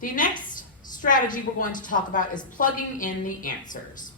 The next strategy we're going to talk about is plugging in the answers.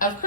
Of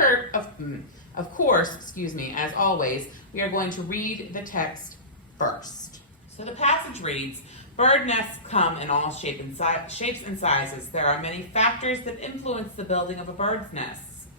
course, as always, we are going to read the text first. So the passage reads, bird nests come in all shapes and sizes. There are many factors that influence the building of a bird's nest.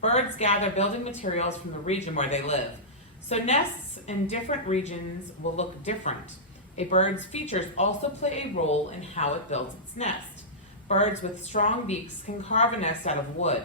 Birds gather building materials from the region where they live. So nests in different regions will look different. A bird's features also play a role in how it builds its nest. Birds with strong beaks can carve a nest out of wood.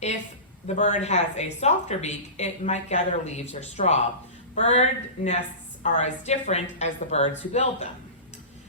If the bird has a softer beak, it might gather leaves or straw. Bird nests are as different as the birds who build them.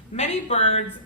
Many birds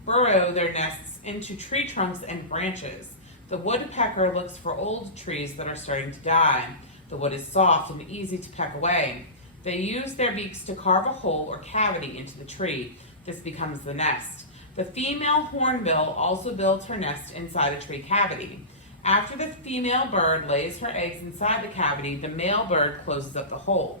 burrow their nests into tree trunks and branches. The woodpecker looks for old trees that are starting to die. The wood is soft and easy to peck away. They use their beaks to carve a hole or cavity into the tree. This becomes the nest. The female hornbill also builds her nest inside a tree cavity. After the female bird lays her eggs inside the cavity, the male bird closes up the hole.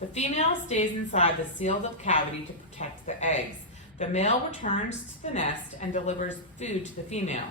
The female stays inside the sealed-up cavity to protect the eggs. The male returns to the nest and delivers food to the female.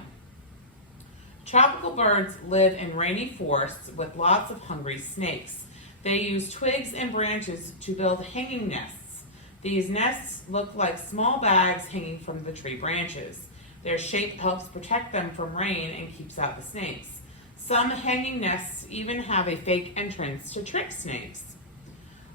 Tropical birds live in rainy forests with lots of hungry snakes. They use twigs and branches to build hanging nests. These nests look like small bags hanging from the tree branches. Their shape helps protect them from rain and keeps out the snakes. Some hanging nests even have a fake entrance to trick snakes.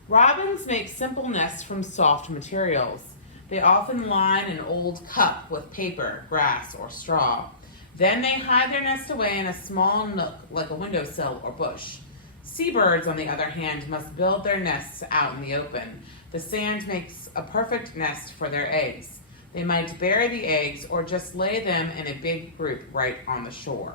Robins make simple nests from soft materials. They often line an old cup with paper, grass, or straw. Then they hide their nest away in a small nook like a windowsill or bush. Seabirds, on the other hand, must build their nests out in the open. The sand makes a perfect nest for their eggs. They might bury the eggs or just lay them in a big group right on the shore.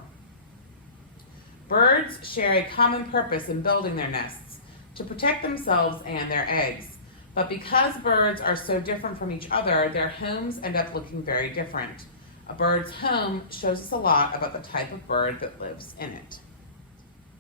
Birds share a common purpose in building their nests, to protect themselves and their eggs. But because birds are so different from each other, their homes end up looking very different. A bird's home shows us a lot about the type of bird that lives in it.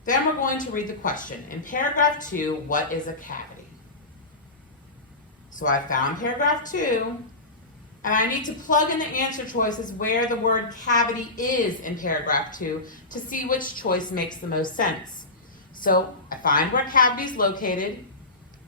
Then we're going to read the question. In paragraph 2, what is a cavity? So I found paragraph 2, and I need to plug in the answer choices where the word cavity is in paragraph 2 to see which choice makes the most sense. So I find where cavity is located,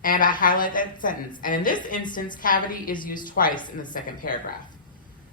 and I highlight that sentence. And in this instance, cavity is used twice in the second paragraph.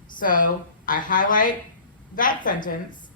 So I highlight that sentence.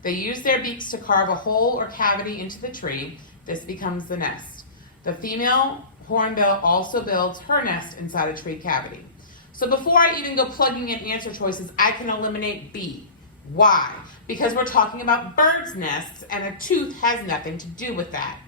They use their beaks to carve a hole or cavity into the tree. This becomes the nest. The female hornbill also builds her nest inside a tree cavity. So before I even go plugging in answer choices, I can eliminate B. Why? Because we're talking about birds' nests, and a tooth has nothing to do with that.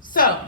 So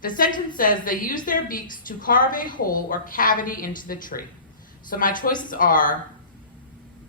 the sentence says they use their beaks to carve a hole or cavity into the tree. So my choices are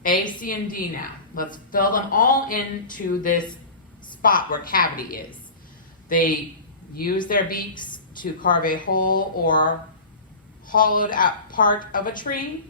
A, C, and D now. Let's fill them all into this spot where cavity is. They use their beaks to carve a hole or hollowed out part of a tree.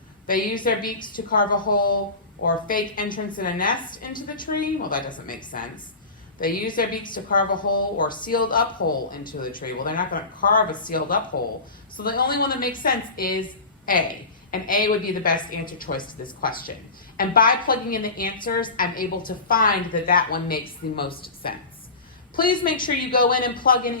They use their beaks to carve a hole or fake entrance in a nest into the tree. Well, that doesn't make sense. They use their beaks to carve a hole or sealed up hole into the tree. Well, they're not going to carve a sealed up hole. So the only one that makes sense is A. And A would be the best answer choice to this question. And by plugging in the answers, I'm able to find that that one makes the most sense. Please make sure you go in and plug in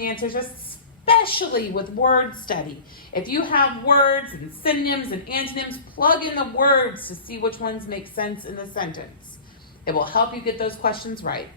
answers, especially with word study. If you have words and synonyms and antonyms, plug in the words to see which ones make sense in the sentence. It will help you get those questions right.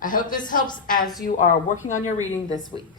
I hope this helps as you are working on your reading this week.